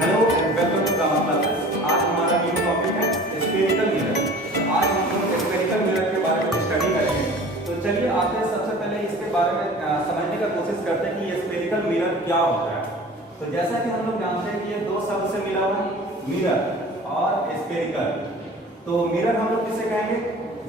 Hello and welcome to Gamma Classes. आज हमारा new topic है स्फेरिकल मिरर। तो आज हम लोग स्फेरिकल मिरर के बारे में स्टडी करेंगे। तो चलिए आते हैं, सबसे पहले इसके बारे में समझने का कोशिश करते हैं कि ये स्फेरिकल मिरर क्या होता है। तो जैसा कि हम लोग जानते हैं कि ये दो शब्द से मिला हुआ है, मिरर और स्फेरिकल। तो मिरर हम लोग किसे कहेंगे?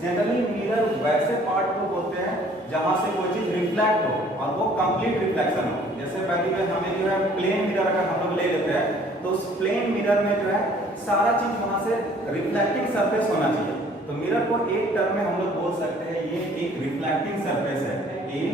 जनरली मिरर वैसे पार्ट को बोलते हैं जहां से कोई चीज रिफ्लेक्ट हो और वो कंप्लीट रिफ्लेक्शन हो। जैसे पहले हमें जो है प्लेन मिरर अगर हम लोग ले लेते हैं तो उस प्लेन मिरर में जो है सारा चीज वहां से रिफ्लेक्टिंग सरफेस होना चाहिए। तो मिरर को एक टर्म में हम लोग बोल सकते हैं ये एक रिफ्लेक्टिंग सरफेस है, एक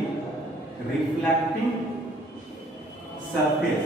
रिफ्लेक्टिंग सरफेस।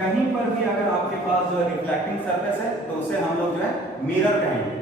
कहीं पर भी अगर आपके पास जो रिफ्लेक्टिंग सरफेस है तो उसे हम लोग जो है मिरर कहेंगे।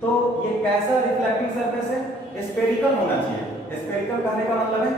तो ये कैसा रिफ्लेक्टिंग सरफेस है? स्फेरिकल होना चाहिए। स्फेरिकल कहने का मतलब है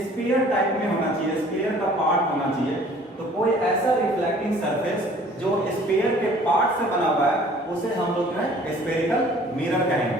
स्फीयर टाइप में होना चाहिए, स्फीयर का पार्ट होना चाहिए। तो कोई ऐसा रिफ्लेक्टिंग सरफेस जो स्फीयर के पार्ट से बना हुआ है उसे हम लोग जो है स्फेरिकल मिरर कहेंगे।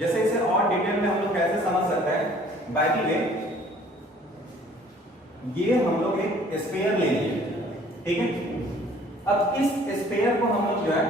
जैसे इसे और डिटेल में हम लोग कैसे समझ सकते हैं, बाय द वे ये हम लोग एक स्फीयर ले लिए, ठीक है। अब इस स्फीयर को हम लोग जो है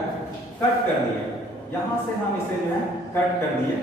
कट कर दिए, यहां से हम इसे जो है कट कर दिए,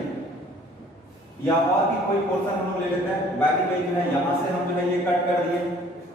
या और भी कोई पोर्शन हम लोग ले लेते हैं। बाकी भाई जो है यहां से हम जो है ये कट कर दिए।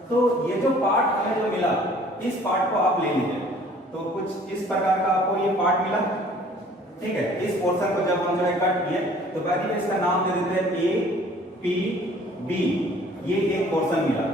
तो ये जो पार्ट हमें जो मिला इस पार्ट को आप ले लीजिए। तो कुछ इस प्रकार का आपको ये पार्ट मिला, ठीक है। इस पोर्शन को जब हम जो है कट किए तो बाकी इसका नाम दे देते हैं ए पी बी। ये एक पोर्शन मिला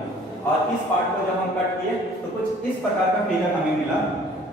और इस पार्ट को जब हम कट किए तो कुछ इस प्रकार का फिगर हमें मिला,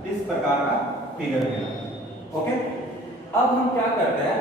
इस प्रकार का फिगर मिला, ओके। अब हम क्या करते हैं,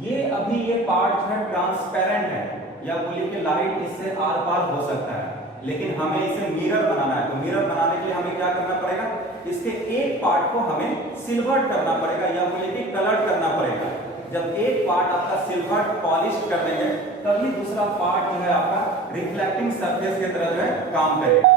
ये अभी ये पार्ट जो है ट्रांसपेरेंट है, या बोलिए कि लाइट इससे आर पार हो सकता है, लेकिन हमें इसे मिरर बनाना है। तो मिरर बनाने के लिए हमें क्या करना पड़ेगा, इसके एक पार्ट को हमें सिल्वर्ड करना पड़ेगा, या बोलिए कि कलर्ड करना पड़ेगा। जब एक पार्ट आपका सिल्वर्ड पॉलिश कर देंगे तभी दूसरा पार्ट जो है आपका रिफ्लेक्टिंग सरफेस की तरह जो है काम करेगा।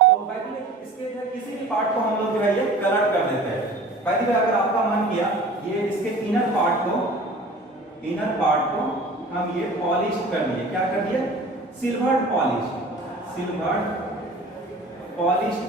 तो पहले इसके जो है किसी भी पार्ट को हम लोग जो है ये कलर कर देते हैं। पहले अगर आपका मन किया ये इसके इनर पार्ट को हम ये पॉलिश कर लिए, क्या कर दिए? सिल्वर्ड पॉलिश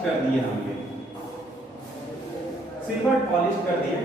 कर दिए, हम ये सिल्वर्ड पॉलिश कर दिए।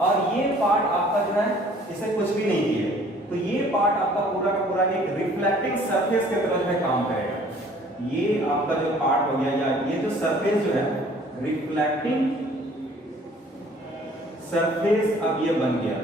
और ये पार्ट आपका जो है इसे कुछ भी नहीं किए, तो ये पार्ट आपका पूरा का पूरा एक रिफ्लेक्टिंग सरफेस की तरह जो है काम करेगा। ये आपका जो पार्ट हो गया, या ये जो सरफेस जो है रिफ्लेक्टिंग सरफेस अब ये बन गया।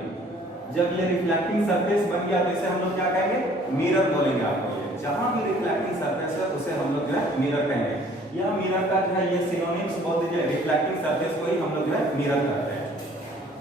जब ये रिफ्लेक्टिंग सरफेस बन गया तो इसे हम लोग क्या कहेंगे? मिरर बोलेंगे आपको। ये जहां भी रिफ्लेक्टिंग सरफेस है उसे हम लोग जो है मिरर कहेंगे। यह मिरर का जो है ये सिनोनिम्स बोल दीजिए, रिफ्लेक्टिंग सरफेस को ही हम लोग जो है मिरर कहते हैं।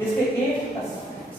इसके एक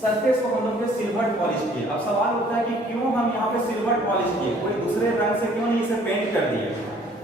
सरफेस को हम लोग सिल्वर्ड पॉलिश किए। अब सवाल होता है कि क्यों हम यहाँ पे सिल्वर्ड पॉलिश किए, कोई दूसरे रंग से क्यों नहीं इसे पेंट कर दिए?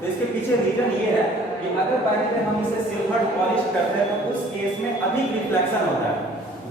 तो इसके पीछे रीजन ये है कि अगर पहले हम इसे सिल्वर्ड पॉलिश करते हैं तो उस केस में अधिक रिफ्लेक्शन होता है।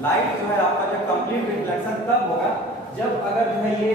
लाइट जो है आपका जो कंप्लीट रिफ्लेक्शन तब होगा जब अगर जो है ये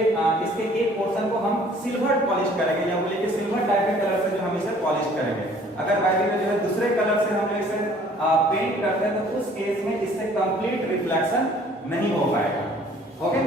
इसके एक पोर्शन को हम सिल्वर्ड पॉलिश करेंगे, या बोलिए कि सिल्वर टाइप के कलर से जो हम इसे पॉलिश करेंगे। अगर बाकी में जो है दूसरे कलर से हम इसे पेंट करते हैं तो उस केस में इससे कंप्लीट रिफ्लेक्शन नहीं हो पाएगा, ओके।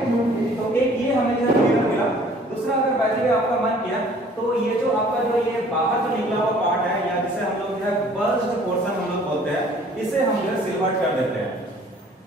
तो एक ये हमें जो मिरर मिला। दूसरा अगर बाकी आपका मन किया तो ये जो आपका जो ये बाहर जो निकला हुआ पार्ट है, या जिसे हम लोग जो है बर्स्ट पोर्शन हम लोग बोलते हैं, इसे हम जो है सिल्वर्ड कर देते हैं।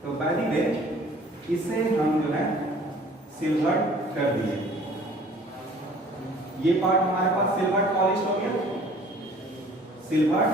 तो बाय द वे इसे हम जो है सिल्वर्ड कर दिए। ये पार्ट हमारे पास सिल्वर्ड पॉलिश हो गया, सिल्वर्ड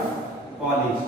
पॉलिश।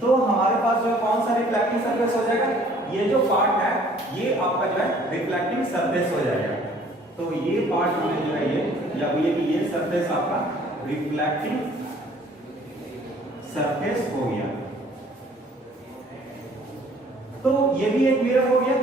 तो हमारे पास जो कौन सा रिफ्लेक्टिंग सरफेस हो जाएगा? ये जो पार्ट है ये आपका जो है रिफ्लेक्टिंग सरफेस हो जाएगा। तो ये पार्ट हमें जो है ये, या बोलिए कि ये सरफेस आपका रिफ्लेक्टिंग सरफेस हो गया। तो ये भी एक मिरर हो गया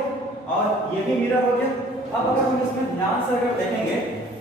और ये भी मिरर हो गया। अब अगर हम इसमें ध्यान से अगर देखेंगे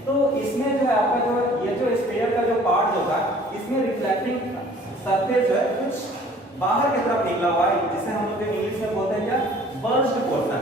तो इसमें जो है आपका जो ये जो स्फीयर का जो पार्ट होगा इसमें रिफ्लेक्टिंग सरफेस जो है कुछ बाहर की तरफ निकला हुआ है, जिसे हम लोग इंग्लिश में बोलते हैं क्या? Burst portion.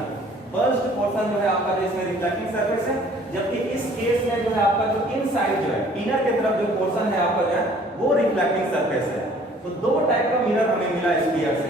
बर्स्ट पोर्शन जो है आपका जो इसमें रिफ्लेक्टिंग सरफेस है, जबकि इस केस में जो है आपका जो इनसाइड जो है इनर की तरफ जो पोर्शन है आपका जो है वो रिफ्लेक्टिंग सरफेस है। तो दो टाइप का मिरर हमें मिला स्फीयर से।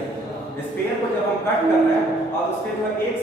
स्फीयर को जब हम कट कर रहे हैं और उसके जो एक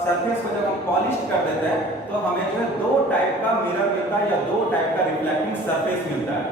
सरफेस को जब हम पॉलिश कर देते हैं तो हमें जो है दो टाइप का मिरर मिलता है, या दो टाइप का रिफ्लेक्टिंग सरफेस मिलता है।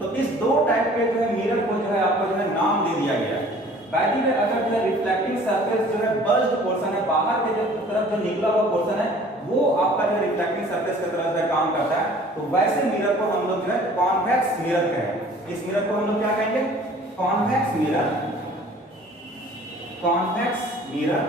तो इस दो टाइप के जो है मिरर को जो है आपको जो है नाम दे दिया गया है। बाकी में अगर जो है रिफ्लेक्टिंग सरफेस जो है बल्ज्ड पोर्शन है, बाहर के जो तरफ जो निकला हुआ पोर्शन है वो आपका जो रिफ्लेक्टिंग सरफेस की तरह से काम करता है, तो वैसे मिरर को हम लोग जो है कॉन्वेक्स मिरर कहेंगे। इस मिरर को हम लोग क्या कहेंगे? Convex mirror, convex mirror.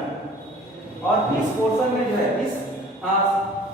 और इस पोर्शन में जो है, इस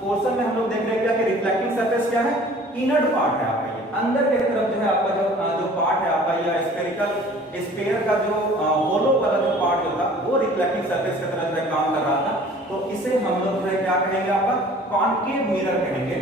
पोर्शन में हम लोग देख रहे हैं कि रिफ्लेक्टिंग सरफेस क्या है? इनर पार्ट है आपका, ये अंदर की तरफ जो है आपका जो पार्ट है आपका, या स्फेरिकल स्फीयर का जो होलो वाला जो पार्ट होता है वो रिफ्लेक्टिंग सरफेस की तरह जो है काम कर रहा था। तो इसे हम लोग जो है क्या कहेंगे? आपका कॉनकेव मिरर कहेंगे,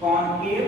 कॉनकेव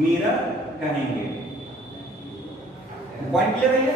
मिरर कहेंगे। पॉइंट क्लियर है ये?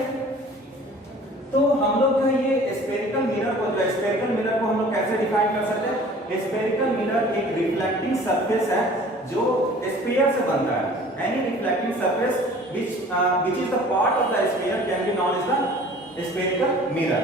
तो हम लोग जो है ये स्फेरिकल मिरर को, जो स्फेरिकल मिरर को हम लोग कैसे डिफाइन कर सकते हैं? स्फेरिकल मिरर एक रिफ्लेक्टिंग सरफेस है जो स्फीयर से बनता है। Any reflecting surface which is the part of the sphere can be known as the spherical mirror।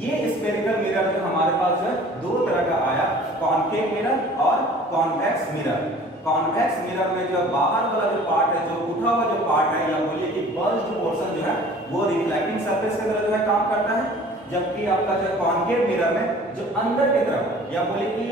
ये स्फेरिकल मिरर जो हमारे पास जो है दो तरह का आया, कॉनकेव मिरर और कॉन्वेक्स मिरर। कॉन्वेक्स मिरर में जो बाहर वाला जो पार्ट है, जो उठा हुआ जो पार्ट है, या बोलिए कि बल्ज्ड पोर्शन जो है वो रिफ्लेक्टिंग सरफेस की तरह जो है काम करता है, जबकि आपका जो कॉनकेव मिरर में जो अंदर की तरफ, या बोले कि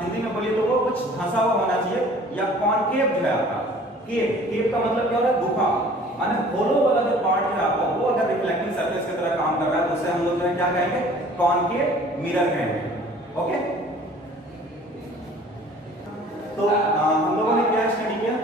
हिंदी में बोलिए तो वो कुछ धंसा हुआ होना चाहिए, या कॉनकेव जो है आपका, केव का मतलब क्या होता है? गुफा, माने होलो वाला जो पार्ट है आपका वो अगर रिफ्लेक्टिंग सरफेस की तरह काम कर रहा है तो उसे हम लोग जो है क्या कहेंगे? कॉनकेव मिरर कहेंगे। ओके, तो हम लोगों ने क्या स्टडी किया?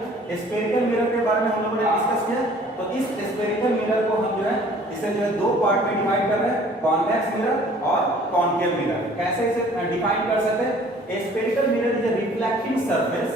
स्फेरिकल मिरर के बारे में हम लोगों ने डिस्कस किया। तो इस स्फेरिकल मिरर को हम जो है इसे जो है दो पार्ट में डिवाइड कर रहे हैं, कॉन्वेक्स मिरर और कॉनकेव मिरर। कैसे इसे डिफाइन कर सकते हैं? Spherical mirror is a reflecting surface,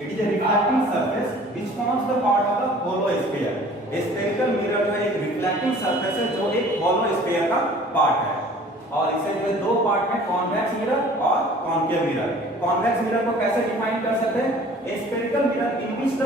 it is a reflecting surface which forms the part of the hollow sphere. Spherical mirror जो है एक रिफ्लेक्टिंग सरफेस है जो एक होलो स्फीयर का पार्ट है, और इसे जो है दो पार्ट में, कॉन्वेक्स मिरर और कॉनकेव मिरर। कॉन्वेक्स मिरर को कैसे डिफाइन कर सकते हैं? Spherical mirror in which the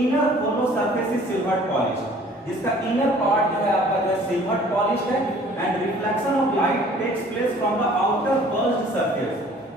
inner hollow surface is silvered polish, जिसका इनर पार्ट जो है आपका जो है सिल्वर्ड पॉलिश है, and reflection of light takes place from the outer bulged surface.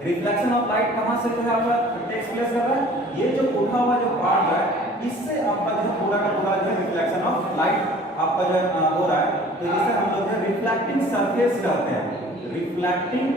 Reflection of light कहां से जो है आपका टेक्स प्लेस कर रहा है? ये जो उठा हुआ जो पार्ट है इससे आपका जो पूरा का पूरा जो है रिफ्लेक्शन ऑफ लाइट आपका जो है हो रहा है, तो जिसे हम लोग जो रिफ्लेक्टिंग सरफेस कहते हैं, रिफ्लेक्टिंग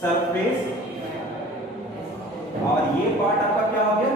सरफेस। और ये पार्ट आपका क्या हो गया?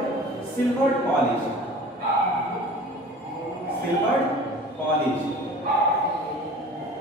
Silvered polish, silvered polish.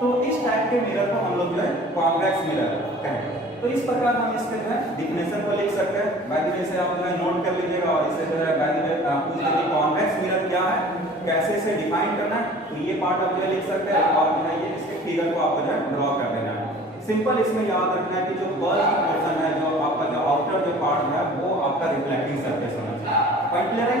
तो इस टाइप के मिरर को हम लोग जो है कॉन्वेक्स मिरर कहेंगे। तो इस प्रकार हम इसके जो है डिफिनेशन को लिख सकते हैं। बाय द वे इसे आप जो है नोट कर लीजिएगा, और इसे जो है बाय द वे पूछ लीजिए कॉन्वेक्स मिरर क्या है, कैसे इसे डिफाइन करना है। तो ये पार्ट आप जो है लिख सकते हैं, और जो है ये इसके फिगर को आपको जो है ड्रॉ कर देना है। सिंपल इसमें याद रखना है कि जो बल्ज्ड पोर्शन है, जो आपका जो आउटर जो पार्ट है वो आपका रिफ्लेक्टिंग सरफेस होना चाहिए। पॉइंट क्लियर है?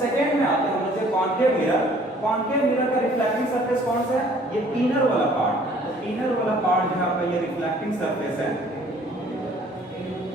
सेकंड में आते हैं हम लोग कॉनकेव मिरर। कॉनकेव मिरर का रिफ्लेक्टिंग सरफेस कौन सा है? ये इनर वाला पार्ट। तो इनर वाला पार्ट जो है आपका ये रिफ्लेक्टिंग सरफेस है,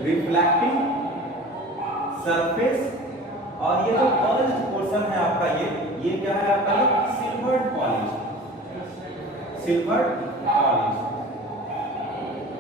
रिफ्लेक्टिंग सरफेस। और ये जो बल्ज्ड पोर्शन है आपका ये क्या है आपका? ये सिल्वर्ड पॉलिश, सिल्वर्ड पॉलिश।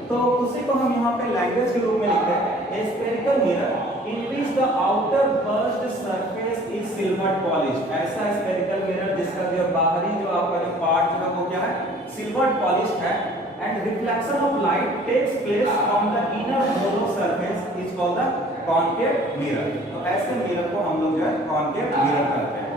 तो उसी को हम यहाँ पे लैंग्वेज के रूप में लिखते हैं, spherical mirror in which the outer burst surface is silvered polished। ऐसा स्फेरिकल मिरर जिसका जो बाहरी जो आपका जो पार्ट है वो क्या है? सिल्वर्ड पॉलिश्ड है, and reflection of light takes place from the inner hollow surface is called the concave mirror। तो ऐसे मिरर को हम लोग जो है concave mirror कहते हैं।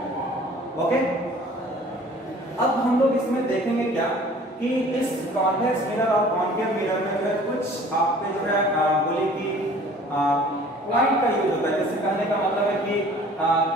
ओके, अब हम लोग इसमें देखेंगे क्या कि इस कॉन्वेक्स मिरर और कॉनकेव मिरर में जो है कुछ आपके जो है बोले कि पॉइंट का यूज होता है। जैसे कहने का मतलब है कि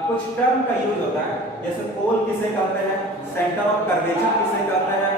कुछ टर्म का यूज होता है, जैसे पोल किसे कहते हैं, सेंटर ऑफ कर्वेचर किसे कहते हैं,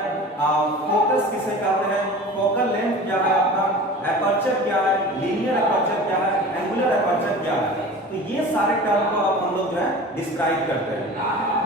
फोकस किसे कहते हैं, फोकल लेंथ क्या है आपका, एपर्चर क्या है, लीनियर एपर्चर क्या है, एंगुलर एपर्चर क्या है। तो ये सारे टर्म को अब हम लोग जो है डिस्क्राइब करते हैं।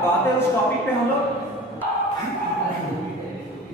तो आते हैं उस टॉपिक पे हम लोग।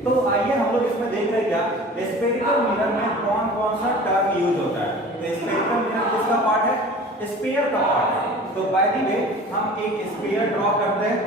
तो आइए हम लोग इसमें देख रहे हैं क्या स्फेरिकल मिरर में कौन कौन सा टर्म यूज होता है। तो स्फेरिकल मिरर किसका पार्ट है? स्फीयर का पार्ट है। तो बाय द वे हम एक स्फीयर ड्रॉ करते हैं।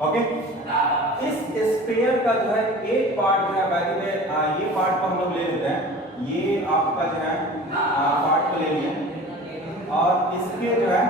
ओके, इस स्फीयर का जो है एक पार्ट जो है बाय द वे ये पार्ट को हम लोग ले लेते हैं, ये आपका जो है पार्ट को ले लिए, और इसके जो है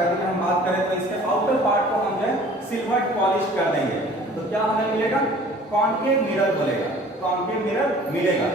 पहले हम बात करें तो इसके आउटर पार्ट को हम जो है सिल्वर पॉलिश कर देंगे, तो क्या हमें मिलेगा? कॉन्केव मिरर बोलेगा, कॉन्केव मिरर मिलेगा।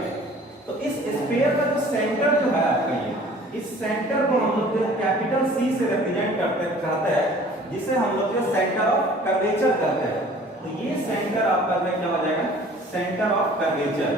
तो इस स्फीयर का जो सेंटर जो है आपका, ये इस सेंटर को हम लोग कैपिटल सी से रिप्रेजेंट करते हैं, जिसे हम लोग सेंटर ऑफ कर्वेचर कहते हैं। तो ये सेंटर आपका जो क्या हो जाएगा? Centre of curvature,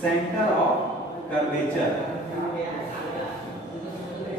centre of curvature,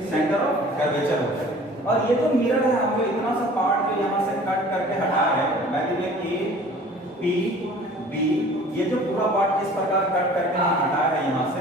centre of curvature होता है। और ये जो मिरर है हमको इतना सा पार्ट जो यहाँ से कट करके हटाया है, मैंने ए पी बी, ये जो पूरा पार्ट इस प्रकार कट करके हम हटाया है यहाँ से,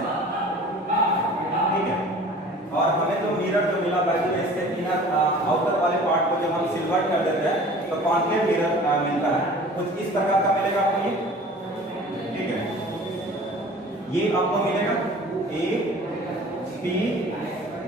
ठीक है। और हमें जो मिरर जो मिला बाकी में इसके इनर आउटर वाले पार्ट को जब हम सिल्वर कर देते हैं तो कॉन्केव मिरर मिलता है, कुछ इस प्रकार का मिलेगा आपको ये, ठीक है। ये आपको मिलेगा ए पी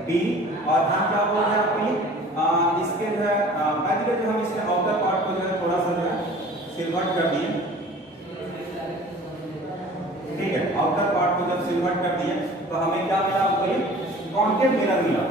बी, और हम क्या बोल रहे हैं आपको ये इसके जो है बाकी जो हम इसके आउटर पार्ट को जो है थोड़ा सा जो है सिल्वर कर दिए, ठीक है। आउटर पार्ट को जब सिल्वर कर दिए तो हमें क्या मिला? आपको ये कॉन्केव मिरर मिला।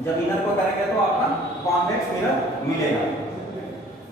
जब इनर को करेंगे तो आपका कॉन्वेक्स मिरर मिलेगा।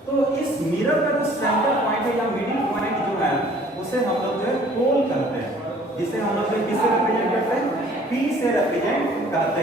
तो इस मिरर का जो सेंटर पॉइंट है या मिडिल पॉइंट जो है उसे हम लोग जो है पोल करते हैं, जिसे हम लोग किससे रिप्रेजेंट करते हैं? P से रिप्रेजेंट करते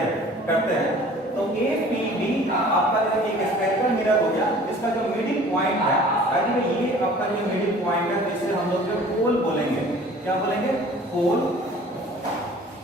हैं। तो ए पी बी आपका जो एक स्फेरिकल मिरर हो गया, इसका जो मिडिल पॉइंट है, अभी ये आपका जो मिडिल पॉइंट है जिसे हम लोग जो पोल बोलेंगे, क्या बोलेंगे? पोल।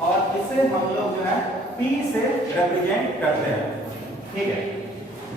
और इसे हम लोग जो है P से रिप्रेजेंट करते हैं, ठीक है।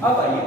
अब आइए,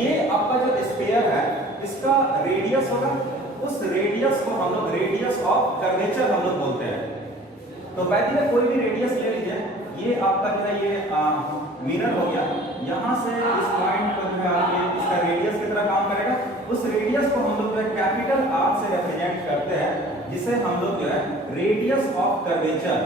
ये आपका जो स्फीयर है इसका रेडियस होगा, उस रेडियस को हम लोग रेडियस ऑफ कर्वेचर हम लोग बोलते हैं। तो वैसे में कोई भी रेडियस ले लीजिए, ये आपका जो है ये मिरर हो गया, यहाँ से इस पॉइंट पर जो है आप ये इसका रेडियस की तरह काम करेगा। उस रेडियस को हम लोग जो है कैपिटल आर से रिप्रेजेंट करते हैं, जिसे हम लोग जो है radius of curvature,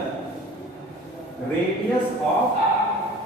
radius of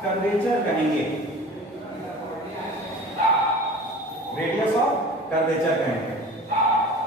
curvature कहेंगे, रेडियस ऑफ कर्वेचर कहेंगे।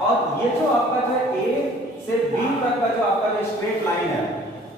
और ये जो आपका जो है ए से बी तक का जो आपका जो स्ट्रेट लाइन है,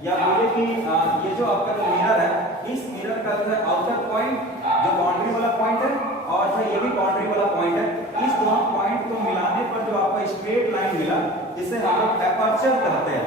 या बोले कि ये जो आपका जो मिरर है, इस मिरर का जो है आउटर पॉइंट जो बाउंड्री वाला पॉइंट है और जो ये भी बाउंड्री वाला पॉइंट है, इस दोनों पॉइंट को मिलाने पर जो आपका स्ट्रेट लाइन मिला, जिसे हम लोग एपर्चर कहते हैं।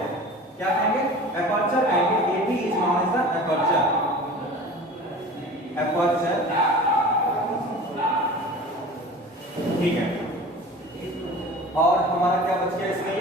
क्या कहेंगे? एपर्चर कहेंगे। AB is known as the aperture, aperture, ठीक है। और हमारा क्या बच गया इसमें?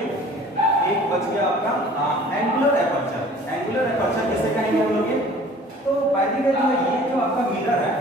एक बच गया आपका एंगुलर एपर्चर। एंगुलर एपर्चर किसे कहेंगे हम लोग? तो बाय द वे जो ये जो आपका मिरर है,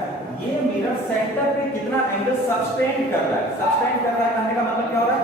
ये मिरर सेंटर पे कितना एंगल सबटेंड कर रहा है, सबटेंड कर रहा है कहने का मतलब क्या हो रहा है?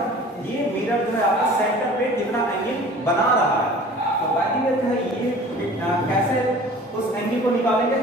ये मिरर जो है आपका सेंटर पे कितना एंगल बना रहा है। तो बाय द वे जो है ये कैसे उस एंगल को निकालेंगे?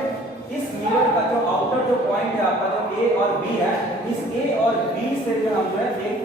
इस मिरर का जो आउटर जो पॉइंट है आपका जो A और B है, इस A और B से जो हम जो है एक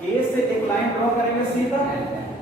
A से एक लाइन ड्रॉ करेंगे C तक,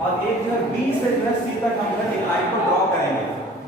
और एक जो है B से जो है C तक हम जो एक लाइन को ड्रॉ करेंगे।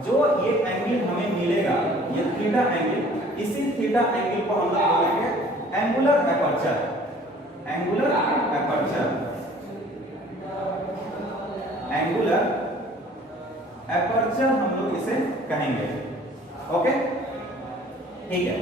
जो ये एंगल हमें मिलेगा, ये थीटा एंगल, इसी थीटा एंगल को हम लोग बोलेंगे angular aperture, angular aperture, angular aperture हम लोग इसे कहेंगे। ओके, ठीक है।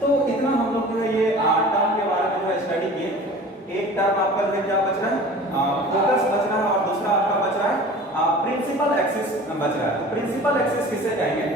तो इतना हम लोग जो है ये टर्म के बारे में जो है स्टडी किए। एक टर्म आपका जो क्या बच रहा है? फोकस बच रहा है, और दूसरा आपका बच रहा है प्रिंसिपल एक्सिस बच रहा है। प्रिंसिपल एक्सिस किसे कहेंगे?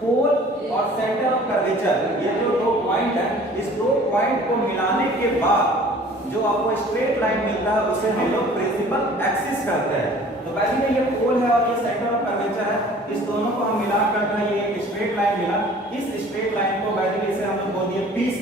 पोल और सेंटर ऑफ कर्वेचर, ये जो दो पॉइंट है, इस दो पॉइंट को मिलाने के बाद जो आपको स्ट्रेट लाइन मिलता है उसे हम लोग प्रिंसिपल एक्सिस कहते हैं। तो वैसे ये पोल है और ये सेंटर ऑफ कर्वेचर है, इस दोनों को हम मिलाकर जो है ये एक स्ट्रेट लाइन मिला। इस स्ट्रेट लाइन को वैसे इसे हम लोग बोल दिए PC।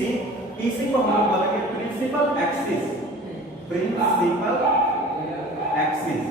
PC को हम लोग बोलेंगे प्रिंसिपल एक्सिस, प्रिंसिपल एक्सिस।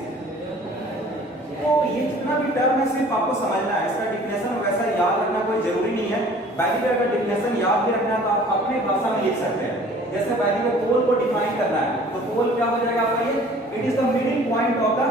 तो ये जितना भी टर्म है सिर्फ आपको समझना है, इसका डिफिनेशन वैसा याद रखना कोई जरूरी नहीं है। वैसे अगर डिफिनेशन याद भी रखना है तो आप अपनी भाषा में लिख सकते हैं। जैसे वैसे में पोल को डिफाइन करना है तो पोल क्या हो जाएगा आपका? ये it is the middle point of the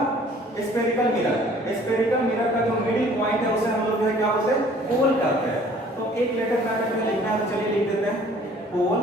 spherical mirror. Spherical mirror का जो मिडिल पॉइंट है उसे हम लोग जो है क्या बोलते हैं? पोल कहते हैं। तो एक लेटर पैटर्न में लिखना है तो चलिए लिख देते हैं pole.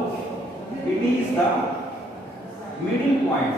It is the middle point,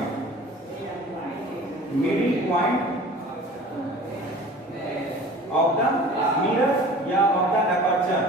middle point of the mirror या ऑफ द एपर्चर,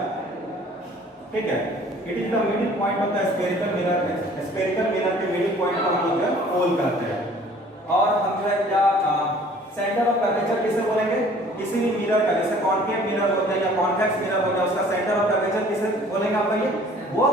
ठीक है, it is the middle point of the spherical mirror. Spherical mirror के मिडिल पॉइंट को हम लोग पोल कहते हैं। और हम जो है क्या सेंटर ऑफ कर्वेचर किसे बोलेंगे? किसी भी मिरर का, जैसे कॉन्केव मिरर होता है या कॉन्वेक्स मिरर होता है, उसका सेंटर ऑफ कर्वेचर किसे बोलेंगे आप ये? वो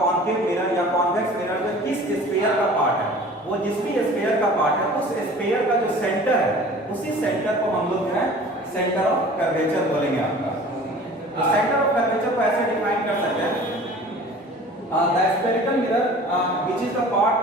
कॉन्केव मिरर या कॉन्वेक्स मिरर जो किस स्फीयर का पार्ट है, वो जिस भी स्फीयर का पार्ट है उस स्फीयर का जो सेंटर है, उसी सेंटर को हम लोग जो है सेंटर ऑफ कर्वेचर बोलेंगे आपका। तो सेंटर ऑफ कर्वेचर को ऐसे डिफाइन कर सकते हैं, the spherical mirror which is the part,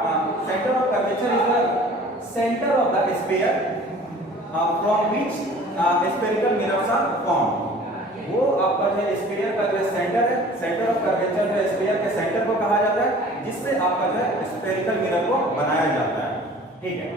centre of curvature is the center of the sphere from which spherical mirrors are formed। वो आपका जो स्फीयर का जो सेंटर है, सेंटर ऑफ कर्वेचर जो स्फीयर के सेंटर को कहा जाता है, जिससे आपका जो है स्फेरिकल मिरर को बनाया जाता है, ठीक है।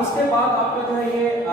उसके बाद आपका जो है ये एक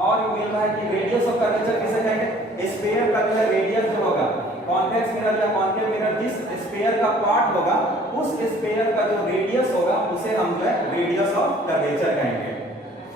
और मिल रहा है कि रेडियस ऑफ कर्वेचर किसे कहेंगे? स्फीयर का जो है रेडियस जो होगा, कॉन्वेक्स मिरर या कॉन्केव मिरर जिस स्फीयर का पार्ट होगा, उस स्फीयर का जो रेडियस होगा उसे हम जो है रेडियस ऑफ कर्वेचर कहेंगे।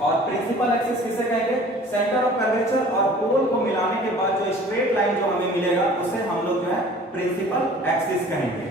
और प्रिंसिपल एक्सिस किसे कहेंगे? सेंटर ऑफ कर्वेचर और पोल को मिलाने के बाद जो स्ट्रेट लाइन जो हमें मिलेगा उसे हम लोग जो है प्रिंसिपल एक्सिस कहेंगे।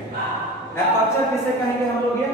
एपर्चर किसे कहेंगे हम लोग? ये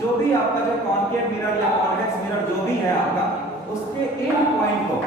जो भी आपका जो कॉन्केव मिरर या कॉन्वेक्स मिरर जो भी है आपका, उसके एंड पॉइंट को,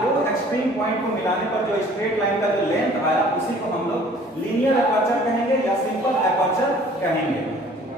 दो एक्सट्रीम पॉइंट को मिलाने पर जो स्ट्रेट लाइन का जो लेंथ आया उसी को हम लोग लीनियर एपर्चर कहेंगे या सिंपल एपर्चर कहेंगे।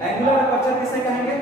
एंगुलर एपर्चर किसे कहेंगे?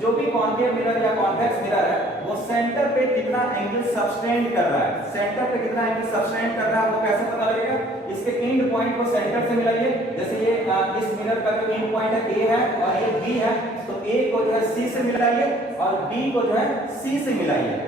जो भी कॉन्केव मिरर या कॉन्वेक्स मिरर है वो सेंटर पे कितना एंगल सबटेंड कर रहा है, सेंटर पे कितना एंगल सबटेंड कर रहा है वो कैसे पता लगेगा? इसके एंड पॉइंट को सेंटर से मिलाइए। जैसे ये इस मिरर का जो एंड पॉइंट है A है और ये B है, तो A को जो है C से मिलाइए और B को जो है C से मिलाइए।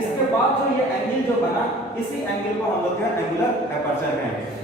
इसके बाद जो ये एंगल जो बना, इसी एंगल को हम लोग जो है एंगुलर एपर्चर कहेंगे।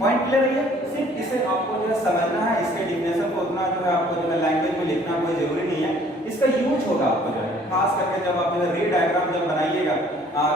पॉइंट क्लियर है? सिर्फ इसे आपको जो है समझना है, इसके डिफिनेशन को उतना जो है आपको जो है लैंग्वेज में लिखना कोई जरूरी नहीं है। इसका यूज होगा आपको जो है, खास करके जब आप जो है रे डायग्राम जब बनाइएगा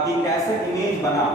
कि कैसे इमेज बना,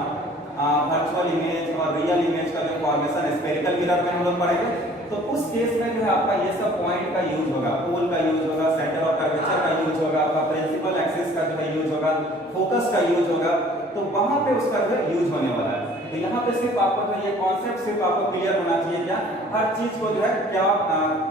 वर्चुअल इमेज और रियल इमेज का जो फॉर्मेशन स्फेरिकल मिरर में हम लोग पढ़ेंगे, तो उस केस में जो है आपका ये सब पॉइंट का यूज होगा, पोल का यूज होगा, सेंटर ऑफ कर्वेचर का यूज होगा, आपका प्रिंसिपल एक्सिस का जो है यूज होगा, फोकस का यूज होगा, तो वहां पे उसका जो है यूज होने वाला है। तो यहाँ पे सिर्फ आपको जो ये कॉन्सेप्ट सिर्फ आपको क्लियर होना चाहिए, क्या हर चीज को जो है क्या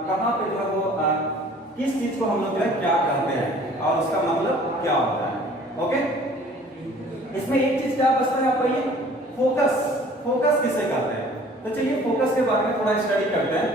कहाँ पे जो है वो किस चीज को हम लोग जो है क्या कहते हैं और उसका मतलब क्या होता है। ओके, इसमें एक चीज क्या बचता है आपको, ये फोकस, फोकस किसे कहते हैं? तो चलिए फोकस के बारे में थोड़ा स्टडी करते हैं।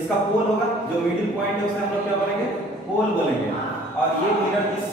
इसका पोल होगा, जो मिडिल पॉइंट है उसे हम लोग क्या बोलेंगे? पोल बोलेंगे। और ये मिरर जिस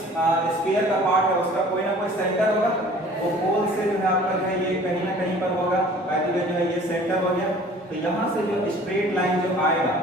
स्फीयर का पार्ट है उसका कोई ना कोई सेंटर होगा, वो पोल से जो है आपका जो है ये कहीं ना कहीं पर होगा, बाकी जो है ये सेंटर हो गया। तो यहाँ से जो स्ट्रेट लाइन जो आएगा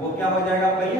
वो क्या हो जाएगा आपका? ये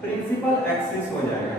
प्रिंसिपल एक्सिस हो जाएगा।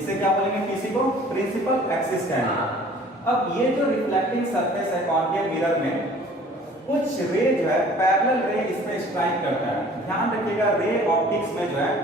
इसे क्या बोलेंगे? किसी को प्रिंसिपल एक्सिस कहेंगे। अब ये जो रिफ्लेक्टिंग सरफेस है कॉन्केव मिरर में, कुछ रे जो है पैरेलल रे इसमें स्ट्राइक करता है। ध्यान रखिएगा, रे ऑप्टिक्स में जो है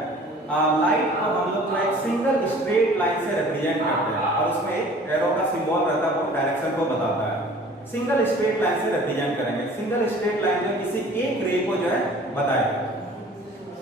लाइट को हम लोग जो है सिंगल स्ट्रेट लाइन से रिप्रेजेंट करते हैं और उसमें एक एरो का सिंबल रहता है, वो डायरेक्शन को बताता है। सिंगल स्ट्रेट लाइन से रिप्रेजेंट करेंगे। सिंगल स्ट्रेट लाइन जो किसी एक रे को जो है बताएगा,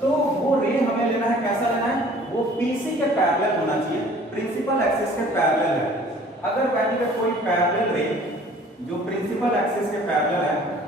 तो वो रे हमें लेना है, कैसा लेना है? वो पीसी के पैरेलल होना चाहिए, प्रिंसिपल एक्सिस के पैरेलल है। अगर वैल्यू का कोई पैरेलल रे जो प्रिंसिपल एक्सिस के पैरेलल है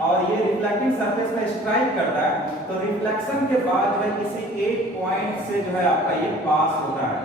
और ये रिफ्लेक्टिंग सरफेस में स्ट्राइक करता है, तो रिफ्लेक्शन के बाद जो है किसी एक पॉइंट से जो है आपका ये पास होता है।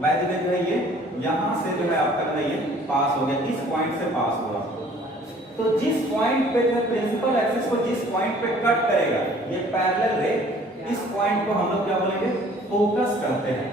बाय द वे जो है ये यहां से जो है आपका जो है ये पास हो गया, इस पॉइंट से पास हुआ। तो जिस पॉइंट पे जो है प्रिंसिपल एक्सिस को जिस पॉइंट पे कट करेगा ये पैरेलल रे, इस पॉइंट को हम लोग क्या बोलेंगे? फोकस करते हैं।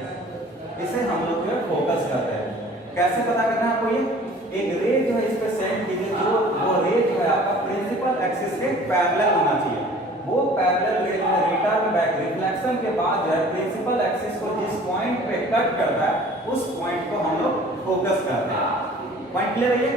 इसे हम लोग जो है फोकस करते हैं। कैसे पता करना है आपको? ये एक रे जो है इस पे सेंड कीजिए, जो वो रे जो है आपका प्रिंसिपल एक्सिस के पैरेलल होना चाहिए। वो पैरेलल रे जो है रिटर्न बैक रिफ्लेक्शन के बाद जो है प्रिंसिपल एक्सिस को जिस पॉइंट पे कट करता है उस पॉइंट को हम लोग फोकस करते हैं। पॉइंट क्लियर है?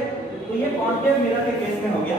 तो ये कॉन्केव मिरर के केस में हो गया,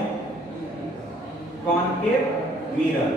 कॉन्केव मिरर,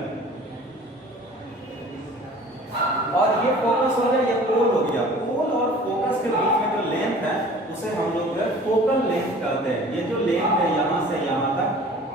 और ये फोकस हो गया, ये पोल हो गया। पोल और फोकस के बीच में जो लेंथ है उसे हम लोग जो है फोकल लेंथ कहते हैं। ये जो लेंथ है यहाँ से यहाँ तक,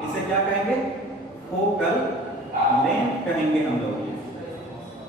इसे क्या कहेंगे? फोकल लेंथ कहेंगे हम लोग।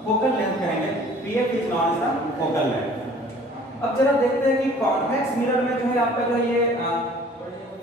फोकल लेंथ कहेंगे, PF is known as the focal length. अब जरा देखते हैं कि कॉन्वेक्स मिरर में जो है आपका जो है ये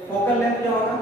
फोकल लेंथ क्या होगा,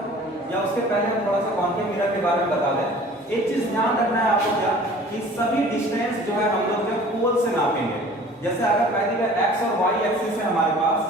या उसके पहले हम थोड़ा सा कॉन्केव मिरर के बारे में बता दें। एक चीज ध्यान रखना है आपको क्या, कि सभी डिस्टेंस जो है हम लोग जो पोल से नापेंगे। जैसे अगर पहली बार एक्स और वाई एक्सिस है हमारे पास,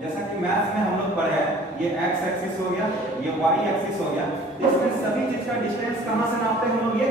जैसा कि मैथ्स में हम लोग पढ़े हैं, ये एक्स एक्सिस हो गया, ये वाई एक्सिस हो गया, इसमें सभी चीज का डिस्टेंस कहां से नापते हैं हम लोग, ये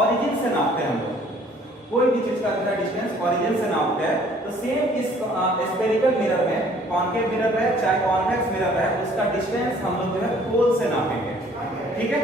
ओरिजिन से नापते हैं हम लोग। कोई भी चीज का डिस्टेंस ओरिजिन से नापते हैं। तो सेम इस स्फेरिकल मिरर में, कॉन्केव मिरर है चाहे कॉन्वेक्स मिरर है, उसका डिस्टेंस हम लोग जो है पोल से नापेंगे। ठीक है।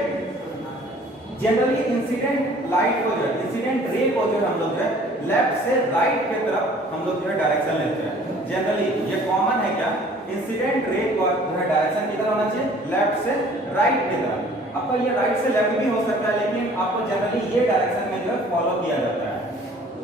जनरली इंसिडेंट लाइट को जो है, इंसिडेंट रे को जो है हम लोग जो है लेफ्ट से राइट की तरफ हम लोग जो है डायरेक्शन लेते हैं। जनरली ये कॉमन है क्या, इंसिडेंट रे को जो है डायरेक्शन किधर होना चाहिए, लेफ्ट से राइट की तरफ। आपका ये राइट से लेफ्ट भी हो सकता है, लेकिन आपको जनरली ये डायरेक्शन में जो है फॉलो किया जाता है।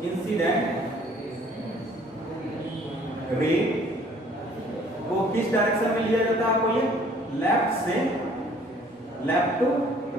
इंसिडेंट रे को किस डायरेक्शन में लिया जाता है, आपको ये लेफ्ट से लेफ्ट टू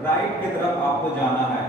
राइट की तरफ आपको जाना है।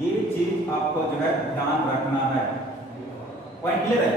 ये चीज आपको जो है ध्यान रखना है। पॉइंट क्लियर है।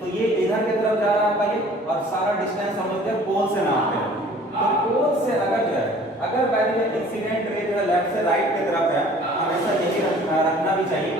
तो ये इधर की तरफ जा रहा है आपका ये, और सारा डिस्टेंस हम लोग पोल से नापते हैं। तो पोल से अगर जो है, अगर पहले इंसिडेंट रे जो है लेफ्ट से राइट की तरफ है, हमेशा यही रखना भी चाहिए।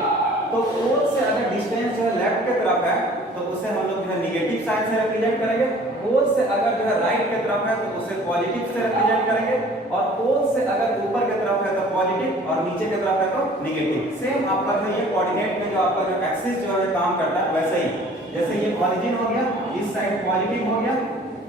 तो पोल से अगर डिस्टेंस जो है लेफ्ट की तरफ है, तो उसे हम लोग जो है निगेटिव साइन से रिप्रेजेंट करेंगे। पोल से अगर जो है राइट की तरफ है, तो उसे पॉजिटिव से रिप्रेजेंट करेंगे। और पोल से अगर ऊपर की तरफ है तो पॉजिटिव, और नीचे की तरफ है तो नेगेटिव। सेम आपका जो ये कोऑर्डिनेट में जो आपका जो एक्सिस जो है काम करता है, वैसे ही जैसे ये ओरिजिन हो गया, इस साइड पॉजिटिव हो गया,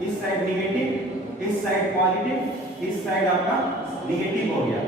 इस साइड नेगेटिव, इस साइड पॉजिटिव, इस साइड आपका नेगेटिव हो गया।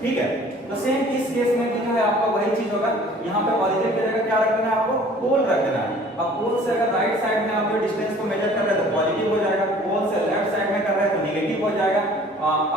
ठीक है। तो सेम इस केस में भी जो है आपका वही चीज होगा। यहाँ पे ओरिजिन की जगह क्या रख देना है, आपको पोल रख देना है। अब पोल से अगर राइट साइड में आप जो डिस्टेंस को मेजर कर रहे हैं तो पॉजिटिव हो जाएगा, पोल से लेफ्ट साइड में कर रहे हैं तो नेगेटिव हो जाएगा,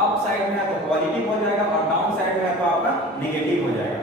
अप साइड में है तो पॉजिटिव हो जाएगा, और डाउन साइड में है तो आपका नेगेटिव हो जाएगा।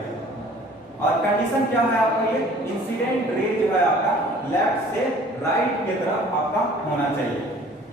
और कंडीशन क्या है आपका, ये इंसिडेंट रे जो है आपका लेफ्ट से राइट की तरफ आपका होना चाहिए।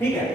ठीक है।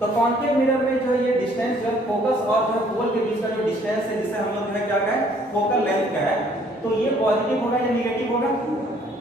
तो कॉन्केव मिरर में जो है ये डिस्टेंस जो है फोकस और जो है पोल के बीच का जो डिस्टेंस है, जिसे हम लोग जो है क्या कहें, फोकल लेंथ का है। तो ये पॉजिटिव होगा या नेगेटिव होगा,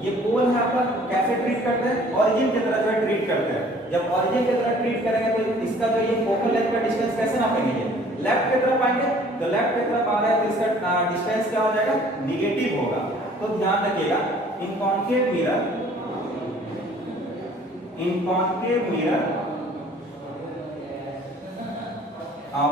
ये पोल है आपका कैसे ट्रीट करते हैं, ओरिजिन की तरह जो है ट्रीट करते हैं। जब ओरिजिन की तरह ट्रीट करेंगे तो इसका जो ये फोकल लेंथ का डिस्टेंस कैसे नापेंगे, ये लेफ्ट की तरफ आएंगे, तो लेफ्ट की तरफ आ रहा है तो इसका डिस्टेंस क्या हो जाएगा, नेगेटिव होगा। तो ध्यान रखिएगा, in concave mirror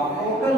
focal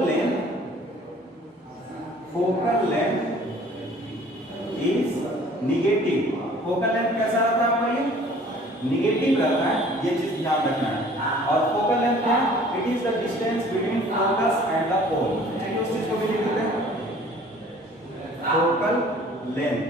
length is negative. Focal length कैसा रहता है हमारा, ये नेगेटिव रहता है, ये चीज ध्यान रखना है। और फोकल लेंथ क्या है, it is the distance between focus and the pole. चलिए उस चीज को भी लिख देते हैं। Focal length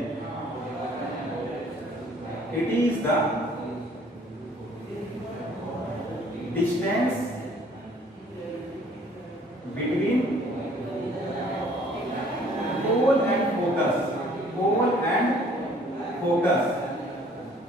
it is the distance between pole and focus,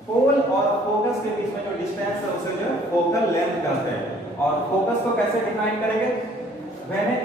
pole और फोकस के बीच में जो डिस्टेंस है उसे जो फोकल लेंथ कहते हैं। और फोकस को कैसे डिफाइन करेंगे, when an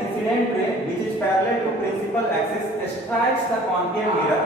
incident ray which is parallel to principal axis strikes the concave mirror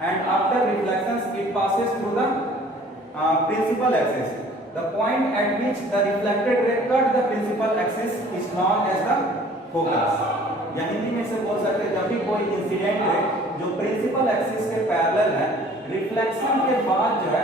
and after reflections it passes through the principal axis, the point at which the reflected ray cut the principal axis is known as the focus। या हिंदी में से बोल सकते हैं, जब भी कोई incident ray जो प्रिंसिपल एक्सिस के पैरेलल है, रिफ्लेक्शन के बाद जो है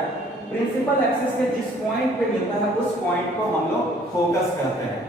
प्रिंसिपल एक्सिस के जिस पॉइंट पे मिलता है उस पॉइंट को हम लोग फोकस करते हैं।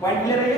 पॉइंट क्लियर है।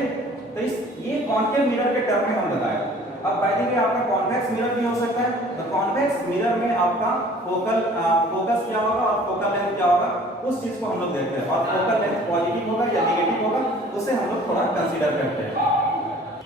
तो इस ये कॉन्केव मिरर के टर्म में हम बताया। अब बाय द वे आपका कॉन्वेक्स मिरर भी हो सकता है। तो कॉन्वेक्स मिरर में आपका फोकस क्या होगा और फोकल लेंथ क्या होगा, उस चीज को हम लोग देखते हैं। और फोकल लेंथ पॉजिटिव होगा या नेगेटिव होगा, उसे हम लोग थोड़ा कंसीडर करते हैं।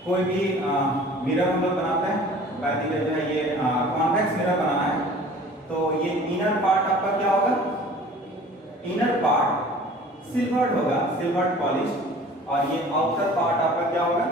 कोई भी मिरर हम लोग बनाते हैं, बाय द वे जो है ये कॉन्वेक्स मिरर बनाना है, तो ये इनर पार्ट आपका क्या होगा, इनर पार्ट सिल्वर्ड होगा, सिल्वर्ड पॉलिश, और ये आउटर पार्ट आपका क्या होगा,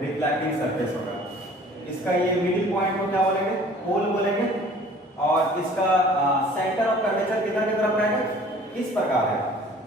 रिफ्लेक्टिंग सरफेस होगा। इसका ये मिडिल पॉइंट को क्या बोलेंगे, पोल बोलेंगे, और इसका सेंटर ऑफ कर्वेचर किधर की तरफ रहेगा, इस प्रकार है,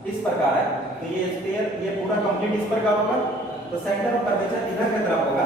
इस प्रकार है। तो ये स्फीयर ये पूरा कंप्लीट इस प्रकार होगा, तो सेंटर ऑफ कर्वेचर इधर की तरफ होगा।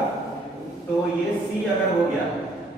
तो ये सी अगर हो गया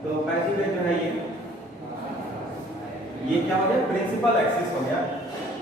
तो पहली वे जो है ये ये क्या हो गया, प्रिंसिपल एक्सिस हो गया।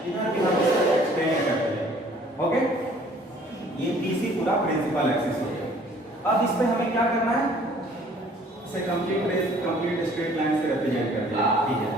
इधर भी हम इसको एक्सटेंड करते हैं, ओके। ये पीसी पूरा प्रिंसिपल एक्सिस हो गया। अब इस पे हमें क्या करना है, इसे कंप्लीट स्ट्रेट लाइन से रिप्रेजेंट करते हैं, ठीक है।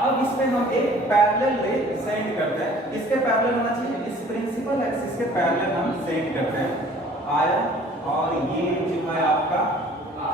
अब इस पे हम एक पैरेलल रे सेंड करते हैं। किसके पैरेलल होना चाहिए, इस प्रिंसिपल एक्सिस के पैरेलल हम सेंड करते हैं। आया और ये जो है आपका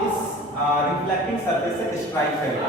इस रिफ्लेक्टिंग सरफेस से स्ट्राइक करेगा।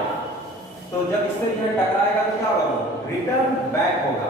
तो जब इससे ये टकराएगा तो क्या होगा, रिटर्न बैक होगा।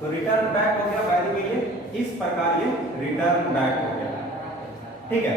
तो रिटर्न बैक हो गया, बाय द वे इस प्रकार ये रिटर्न बैक हो गया, ठीक है।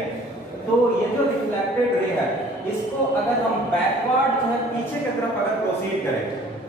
तो ये जो रिफ्लेक्टेड रे है, इसको अगर हम बैकवर्ड जो है पीछे की तरफ अगर प्रोसीड करें,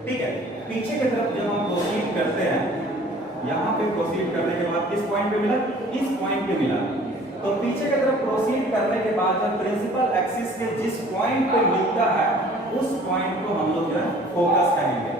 ठीक है, पीछे की तरफ जब हम प्रोसीड करते हैं, यहाँ पे प्रोसीड करने के बाद किस पॉइंट पे मिला, इस पॉइंट पे मिला। तो पीछे की तरफ प्रोसीड करने के बाद जब प्रिंसिपल एक्सिस के जिस पॉइंट पे मिलता है, उस पॉइंट को हम लोग जो है फोकस कहेंगे,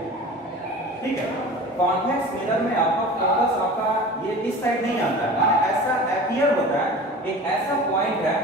ठीक है। कॉन्वेक्स मिरर में आपका फोकस आपका ये इस साइड नहीं आता है, माने ऐसा अपीयर होता है, एक ऐसा पॉइंट है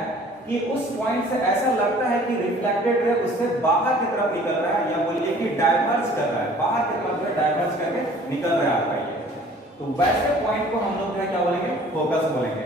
कि उस पॉइंट से ऐसा लगता है कि रिफ्लेक्टेड रे उससे बाहर की तरफ निकल रहा है, या बोलिए कि डाइवर्ज कर रहा है, बाहर की तरफ से डाइवर्ज करके निकल रहा है आपका ये। तो वैसे पॉइंट को हम लोग जो है क्या बोलेंगे, फोकस बोलेंगे,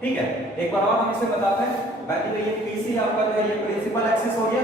ठीक है। एक बार और हम इसे बताते हैं। बाकी ये पीसी आपका जो है ये प्रिंसिपल एक्सिस हो गया।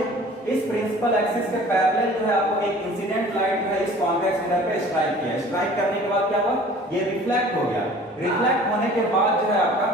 इस प्रिंसिपल एक्सिस के पैरेलल जो है आपको एक इंसिडेंट लाइट जो है इस कॉन्वेक्स मिरर पे स्ट्राइक किया। स्ट्राइक करने के बाद क्या हुआ, ये रिफ्लेक्ट हो गया। रिफ्लेक्ट होने के बाद जो है आपका,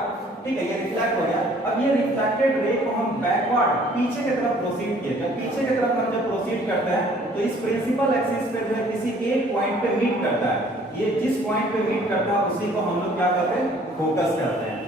ठीक है, ये रिफ्लेक्ट हो गया। अब ये रिफ्लेक्टेड रे को हम बैकवर्ड पीछे की तरफ प्रोसीड किए। जब पीछे की तरफ हम जब प्रोसीड करते हैं तो इस प्रिंसिपल एक्सिस पे जो है किसी एक पॉइंट पे मीट करता है। ये जिस पॉइंट पे मीट करता है उसी को हम लोग क्या करते हैं, फोकस करते हैं।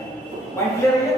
पॉइंट क्लियर है,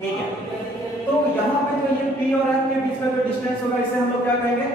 ठीक है। तो यहाँ पे जो ये P और F के बीच का जो डिस्टेंस होगा, इसे हम लोग क्या कहेंगे,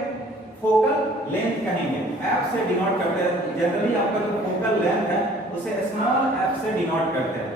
फोकल लेंथ कहेंगे। F से डिनोट करते हैं। जनरली आपका जो फोकल लेंथ है उसे स्मॉल f से डिनोट करते हैं।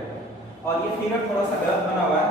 और ये फिगर थोड़ा सा गलत बना हुआ है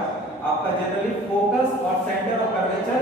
आपका। जनरली फोकस और सेंटर ऑफ कर्वेचर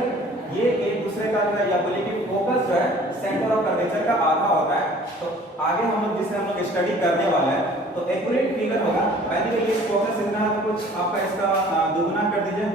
ये एक दूसरे का जो है, या बोलिए कि फोकस जो है सेंटर ऑफ कर्वेचर का आधा होता है। तो आगे हम लोग जिसे हम लोग स्टडी करने वाले हैं तो एक्यूरेट फिगर होगा। पहले ये फोकस इतना कुछ आपका इसका दुगना कर दीजिए,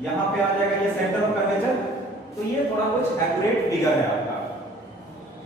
यहाँ पे आ जाएगा ये सेंटर ऑफ कर्वेचर। तो ये थोड़ा कुछ एक्यूरेट फिगर है आपका।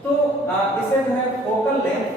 तो इसे जो है फोकल लेंथ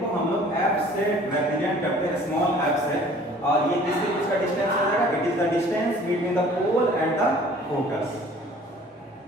को हम लोग f से रिप्रेजेंट करते हैं, स्मॉल f से। और ये किसके बीच का डिस्टेंस हो जाएगा, it is the distance between the pole and the focus.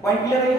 Point clear है।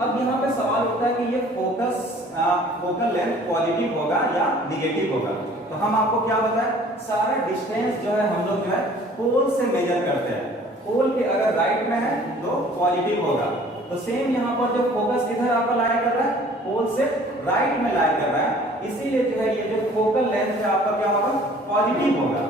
अब यहाँ पे सवाल उठता है कि ये फोकल लेंथ पॉजिटिव होगा या नेगेटिव होगा। तो हम आपको क्या बताएं, सारा डिस्टेंस जो है हम लोग जो है पोल से मेजर करते हैं। पोल के अगर राइट में है तो पॉजिटिव होगा। तो सेम यहाँ पर जो फोकस किधर आपका लाई कर रहा है, पोल से राइट में लाई कर रहा है, इसीलिए जो है ये जो फोकल लेंथ है आपका क्या होगा, पॉजिटिव होगा।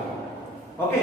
ओके,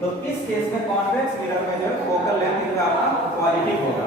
तो इस केस में कॉन्वेक्स मिरर में जो है फोकल लेंथ जो है आपका पॉजिटिव होगा।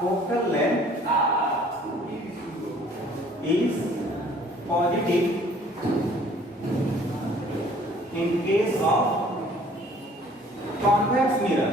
Focal length is positive in case of convex mirror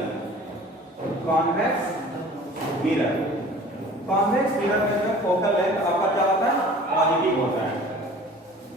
में जो फोकल लेंथ आपका क्या होता है, पॉजिटिव होता है।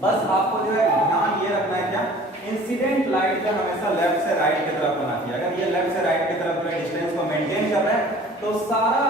बस आपको जो है ध्यान ये रखना है, क्या इंसिडेंट लाइट जो हमेशा लेफ्ट से राइट की तरफ होना चाहिए। अगर ये लेफ्ट से राइट की तरफ जो डिस्टेंस को मेंटेन कर रहा है तो सारा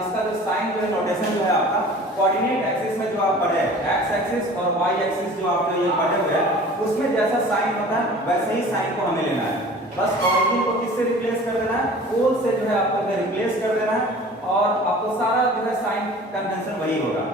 इसका जो साइन जो है, नोटेशन जो है आपका कोऑर्डिनेट एक्सिस में जो आप पढ़े एक्स एक्सिस और वाई एक्सिस जो आपने ये पढ़े हुए हैं, उसमें जैसा साइन होता है वैसे ही साइन को हमें लेना है। बस ऑरिजिन को किससे रिप्लेस कर देना है, पोल से जो है आपको रिप्लेस कर देना है। और आपको सारा जो है साइन कन्वेंशन वही होगा।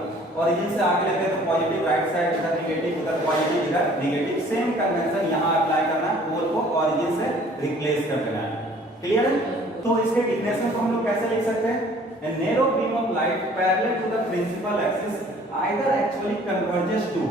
ओरिजिन से आगे लेते हैं तो पॉजिटिव राइट साइड, इधर नेगेटिव, उधर पॉजिटिव, इधर नेगेटिव। सेम कन्वेंशन यहां अप्लाई करना है, पोल को ओरिजिन से रिप्लेस कर देना है। क्लियर है। तो इसके डिफिनेशन को हम लोग कैसे लिख सकते हैं, a narrow beam of light parallel to the principal axis either actually converges to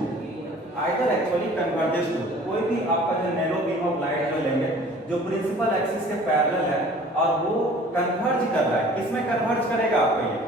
कोई भी आपका जो नैरो बीम ऑफ लाइट जो लेंगे जो प्रिंसिपल एक्सिस के पैरेलल है और वो कन्वर्ज कर रहा है, किसमें कन्वर्ज करेगा आपका, ये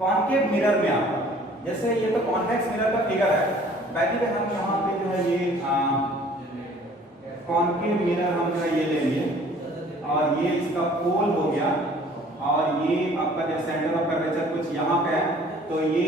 कॉन्केव मिरर में। आपका जैसे ये तो कॉन्वेक्स मिरर का फिगर है, पहले हम यहाँ पे जो है ये कॉन्केव मिरर हम जो है ये लेंगे और ये इसका पोल हो गया और ये आपका जो सेंटर ऑफ कर्वेचर कुछ यहाँ पे है, तो ये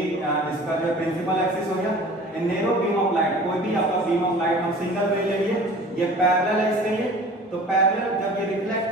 इसका जो प्रिंसिपल एक्सिस हो गया। नैरो बीम ऑफ लाइट, कोई भी आपका बीम ऑफ लाइट हम सिंगल रे ले लिए, ये पैरेलल है इसके लिए। तो पैरेलल जब ये रिफ्लेक्ट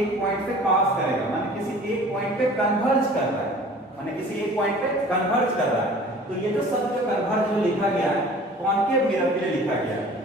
एक पॉइंट से पास करेगा, माने किसी एक पॉइंट पे कन्वर्ज कर रहा है, माने किसी एक पॉइंट पे कन्वर्ज कर रहा है। तो ये जो शब्द जो कन्वर्ज जो लिखा गया है कॉन्केव मिरर के लिए लिखा गया है।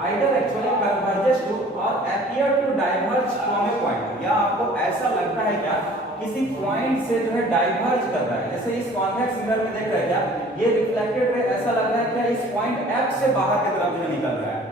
आइदर एक्चुअली कन्वर्जेस टू और appear to diverge from a point, या आपको ऐसा लगता है क्या किसी पॉइंट से जो है डाइवर्ज कर रहा है। जैसे इस कॉन्वेक्स मिरर में देख रहे हैं क्या, ये रिफ्लेक्टेड रे ऐसा लग रहा है क्या इस पॉइंट F से बाहर की तरफ जो निकल रहा है,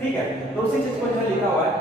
ठीक है। तो उसी चीज को जो लिखा हुआ है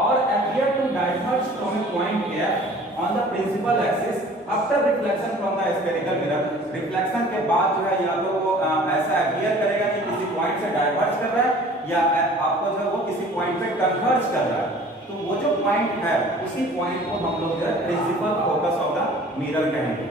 और appear to diverge from a point F on the principal axis after reflection from the spherical mirror. Reflection के बाद जो है या तो वो ऐसा अपीयर करेगा कि किसी पॉइंट से डाइवर्ज कर रहा है या आपको जो है वो किसी पॉइंट पे कन्वर्ज कर रहा है। तो वो जो पॉइंट है उसी पॉइंट को हम लोग जो है principal focus of the mirror कहेंगे।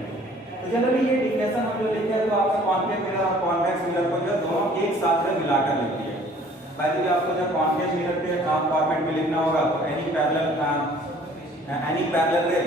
तो जनरली ये डिफिनेशन हम जो लिखते हैं तो आपको कॉन्केव मिरर और कॉन्वेक्स मिरर को जो है दोनों एक साथ में मिलाकर लिखती है। पहले आपको जब कॉन्केव मिरर के फॉर्मेट में लिखना होगा तो एनी पैरेलल रे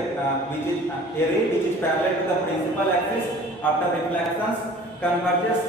which is a ray which is parallel to the principal axis after reflections converges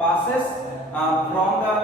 passes from the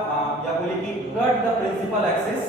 या बोले कि cut the principal axis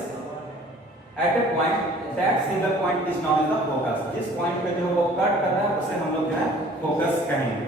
at a point that single point is known as the focus। जिस point पे जो वो cut कर रहा है उसे हम लोग जो है फोकस कहेंगे।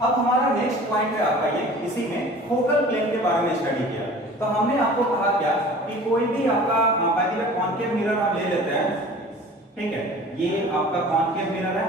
अब हमारा नेक्स्ट पॉइंट है आपका ये, इसी में फोकल प्लेन के बारे में स्टडी किया। तो हमने आपको कहा क्या कि कोई भी आपका पहले कॉन्केव मिरर हम ले लेते हैं, ठीक है। ये आपका कॉन्केव मिरर है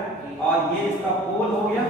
और ये इसका पोल हो गया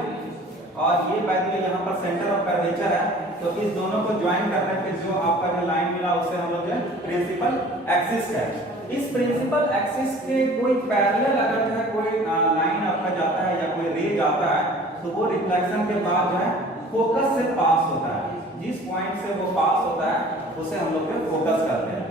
और ये पहले यहाँ पर सेंटर ऑफ कर्वेचर है। तो इस दोनों को ज्वाइन करने पे जो आपका जो लाइन मिला उसे हम लोग जो प्रिंसिपल एक्सिस है। इस प्रिंसिपल एक्सिस के कोई पैरेलल अगर जो है कोई लाइन आपका जाता है या कोई रे जाता है तो वो रिफ्लेक्शन के बाद जो है फोकस से पास होता है। जिस पॉइंट से वो पास होता है उसे हम लोग फोकस करते हैं।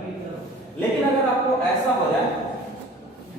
लेकिन अगर आपको ऐसा हो जाए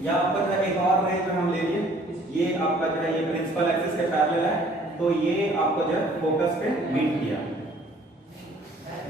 या आपका जो है एक और रे जो हम ले लिए, ये आपका जो है ये प्रिंसिपल एक्सिस के पैरेलल है तो ये आपको जो है फोकस पे मीट किया।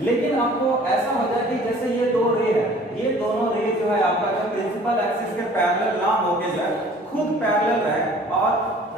लेकिन आपको ऐसा हो जाए कि जैसे ये दो रे है, ये दोनों रे जो है आपका जो प्रिंसिपल एक्सिस के पैरेलल ना होके जो है खुद पैरेलल रहे और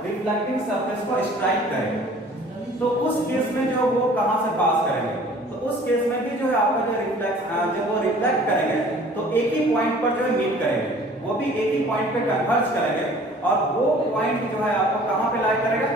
रिफ्लेक्टिंग सरफेस को स्ट्राइक करेंगे। तो उस केस में जो वो कहां से पास करेंगे, तो उस केस में भी जो है आपका जो जब वो रिफ्लेक्ट करेंगे तो एक ही पॉइंट पर जो है मीट करेंगे, वो भी एक ही पॉइंट पे कन्वर्ज करेंगे और वो पॉइंट जो है आपको कहां पे लाई करेगा,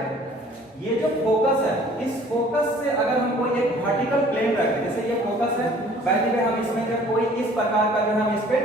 ये जो फोकस है इस फोकस से अगर हम कोई एक वर्टिकल प्लेन रखें, जैसे ये फोकस है पहले हम इसमें जब कोई इस प्रकार का जो हम इस पे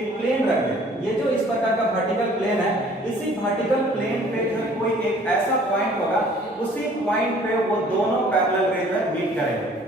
एक प्लेन रखें, ये जो इस प्रकार का वर्टिकल प्लेन है इसी वर्टिकल प्लेन पे जो कोई एक ऐसा पॉइंट होगा उसी पॉइंट पे वो दोनों पैरेलल रे जो है मीट करेंगे।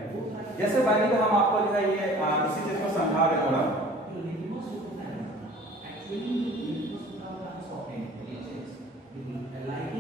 जैसे पहले हम आपको जो है ये इसी चीज को समझा रहे थोड़ा।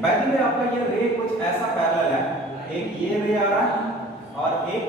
पहले में आपका ये रे कुछ ऐसा पैरेलल है, एक ये रे आ रहा है और एक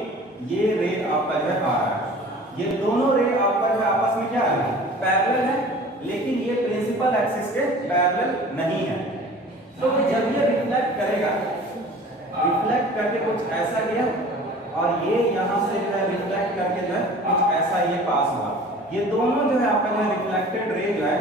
ये रे आपका जो है आ रहा है। ये दोनों रे आपका जो आपस में क्या है पैरेलल है, लेकिन ये प्रिंसिपल एक्सिस के पैरेलल नहीं है। तो जब ये रिफ्लेक्ट करेगा, रिफ्लेक्ट करके कुछ ऐसा गया और ये यहाँ से जो है रिफ्लेक्ट करके जो है कुछ ऐसा ये पास हुआ। ये दोनों जो है आपका जो रिफ्लेक्टेड रे जो है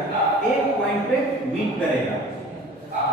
एक पॉइंट पे मीट करेगा।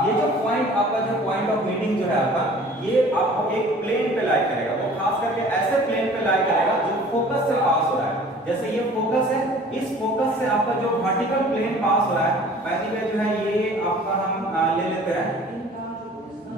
ये जो पॉइंट आपका जो पॉइंट ऑफ मीटिंग जो है आपका ये आपको एक प्लेन पे लाई करेगा, वो खास करके ऐसे प्लेन पे लाई करेगा जो फोकस से पास हो रहा है। जैसे ये फोकस है, इस फोकस से आपका जो वर्टिकल प्लेन पास हो रहा है, पहली में जो है ये आपका हम ले लेते हैं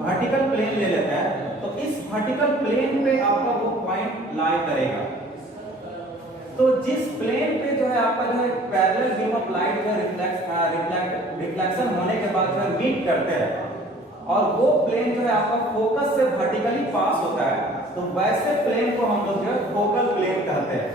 वर्टिकल प्लेन ले लेते हैं। तो इस वर्टिकल प्लेन पे आपका वो पॉइंट लाई करेगा। तो जिस प्लेन पे जो है आपका जो है पैरेलल बीम ऑफ लाइट जो है रिफ्लेक्शन होने के बाद जो है मीट करते हैं और वो प्लेन जो है आपका फोकस से वर्टिकली पास होता है, तो वैसे प्लेन को हम लोग जो है फोकल प्लेन कहते हैं।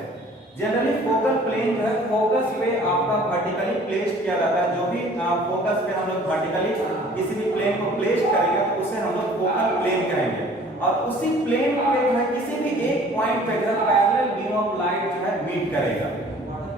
जनरली फोकल प्लेन जो है फोकस पे आपका वर्टिकली प्लेस्ड किया जाता है। जो भी फोकस पे हम लोग वर्टिकली किसी भी प्लेन को प्लेस करेंगे तो उसे हम लोग फोकल प्लेन कहेंगे। और उसी प्लेन पे जो है किसी भी एक पॉइंट पे जो है पैरेलल बीम ऑफ लाइट जो है मीट करेगा,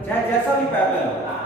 चाहे जैसा भी पैरेलल हो।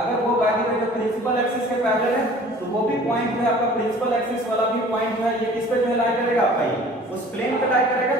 अगर वो बाकी का जो प्रिंसिपल एक्सिस के पैरेलल है तो वो भी पॉइंट जो है आपका प्रिंसिपल एक्सिस वाला भी पॉइंट जो है ये किस पे जो है लाई करेगा आपका, ये उस प्लेन पे लाई करेगा।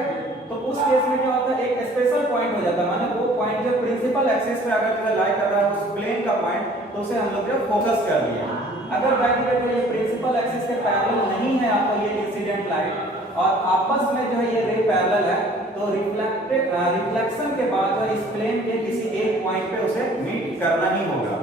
तो उस केस में क्या होता है एक स्पेशल पॉइंट हो जाता है, माने वो पॉइंट जो प्रिंसिपल एक्सिस पे अगर जो है लाई कर रहा है उस प्लेन का पॉइंट, तो उसे हम लोग जो फोकस कर लिया। अगर बाकी का जो ये प्रिंसिपल एक्सिस के पैरेलल नहीं है आपका ये इंसिडेंट लाइट और आपस में जो है ये रे पैरेलल है, तो रिफ्लेक्शन के बाद जो इस प्लेन के किसी एक पॉइंट पे उसे मीट करना ही होगा।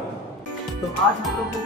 तो आज हम लोग इस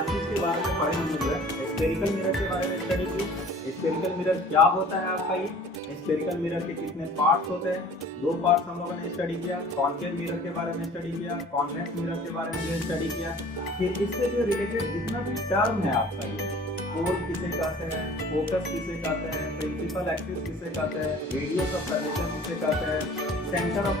चीज़ के बारे में पढ़ेंगे जो है स्फेरिकल मिरर के बारे में स्टडी की। स्फेरिकल मिरर क्या होता है आपका, ये स्फेरिकल मिरर के कितने पार्ट्स होते हैं, 2 पार्ट्स हम लोगों ने स्टडी किया। कॉन्केव मिरर के बारे में स्टडी किया, कॉन्वेक्स मिरर के बारे में जो स्टडी किया। फिर इससे जो रिलेटेड जितना भी टर्म है आपका, ये कोर किसे कहते हैं, फोकस किसे कहते हैं, प्रिंसिपल एक्सिस किसे कहते हैं, रेडियस ऑफ कर्वेचर किसे कहते हैं, सेंटर ऑफ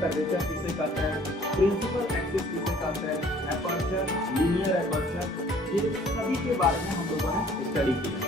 कर्वेचर किसे कहते हैं, प्रिंसिपल एक्सिस किसे कहते हैं, एपर्चर, लीनियर एपर्चर, ये सभी के बारे में हम लोगों ने स्टडी किया।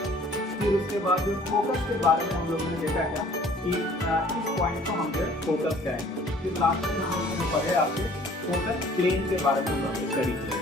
फिर उसके बाद जो फोकस के बारे में हम लोगों ने देखा क्या कि इस पॉइंट को हम जो फोकस कहेंगे। फिर लास्ट में हम लोगों ने पढ़े आपके फोकस प्लेन के बारे में हम लोग स्टडी किया।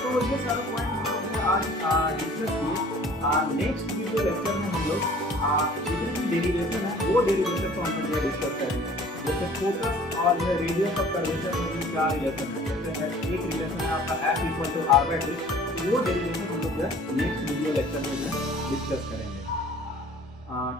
तो ये सारा पॉइंट हम लोग ने आज डिस्कस किए। नेक्स्ट वीडियो लेक्चर में हम लोग जितने भी डेरिवेशन है वो डेरिवेशन को हम लोग डिस्कस करेंगे। जैसे फोकस और जो रेडियस ऑफ कर्वेचर में भी क्या रिलेशन है, जैसे एक रिलेशन है आपका F=r/d, वो डेरिवेशन हम लोग नेक्स्ट वीडियो लेक्चर में डिस्कस करेंगे।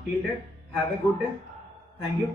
Till that have a good day, thank you.